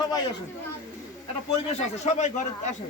সবাই আসেন, একটা পরিবেশ আছে, সবাই ঘরে আসেন।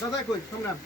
দাদা কই শুনলাম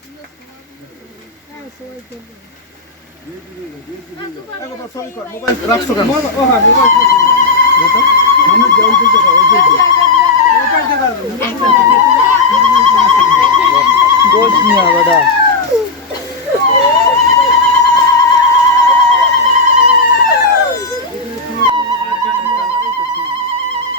ছবি কর, মোবাইল রাখছো কেন?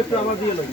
একটু আমার দিয়ে লোক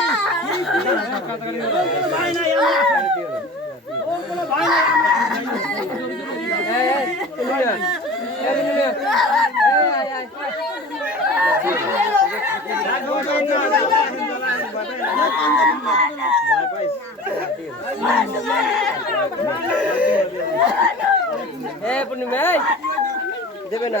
দেবে না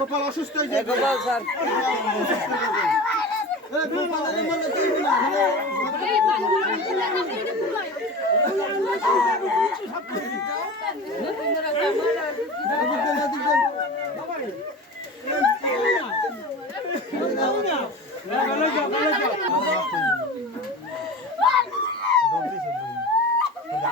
গোপাল অসুস্থ হয়েছে গোপাল স্যার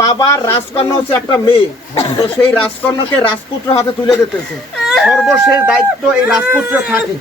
বাবার রাজকন্যা হচ্ছে একটা মেয়ে, তো সেই রাজকন্যাকে রাজপুত্রের হাতে তুলে দিতেছে। সর্বশেষ দায়িত্ব এই রাজপুত্রের থাকে,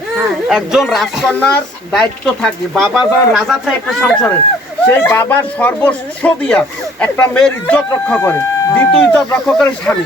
একজন রাজকন্যার দায়িত্ব থাকে। বাবা যখন রাজা থাকে একটা সংসারে, সেই বাবার সর্বস্ব দিয়া একটা মেয়ের ইজ্জত রক্ষা করে, দ্বিতীয় ইজ্জত রক্ষা করে স্বামী,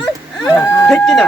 ঠিক কিনা?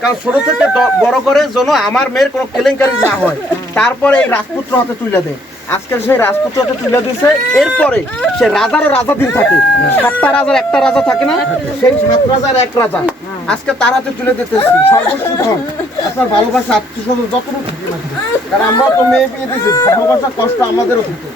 কারণ ছোট থেকে বড় করে যেন আমার মেয়ের কোনো কেলেঙ্কারি না হয়, তারপরে এই রাজপুত্র হাতে তুলে দেয়। আজকে সেই রাজপুত্র হাতে তুলে দিয়েছে, এরপরে সে রাজারও রাজা দিন থাকে, 7টা রাজার একটা রাজা থাকে না, সেই 7 রাজার এক রাজা আজকে তার হাতে তুলে দিতেছি। সর্বোচ্চ ধন আপনার ভালোবাসা আত্মীয়স্বজন যতটুকু থাকে না, কারণ আমরাও তো মেয়ে পেয়ে দিয়েছি, ভালোবাসার কষ্ট আমাদেরও থাকে।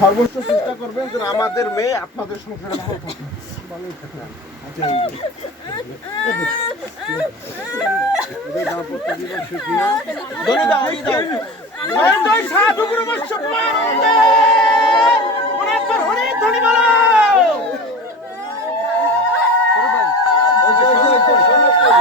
সর্বোচ্চ চেষ্টা করবেন যেন আমাদের মেয়ে আপনাদের সংসারে ভালো থাকে, ভালোই থাকে।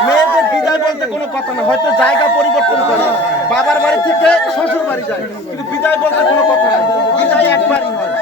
মেয়েদের বিদায় বলতে কোনো কথা না, হয়তো জায়গা পরিবর্তন করে, বাবার বাড়ি থেকে শ্বশুর বাড়ি যায়, কিন্তু বিদায় বলতে কোনো কথা না, বিদায় একবারই হয়,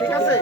ঠিক আছে?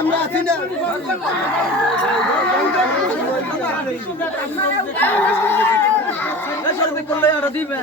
আমরা আছি না। সরবে করলে আর দিবে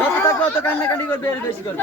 যত থাকবে তত কান্নাকাটি করবে আর বেশি করবে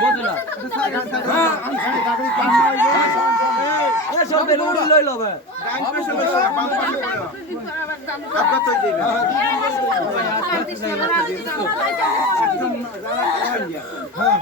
বোঝো না সরবে উড়ি লইল হবে আপনার তো দিবে হ্যাঁ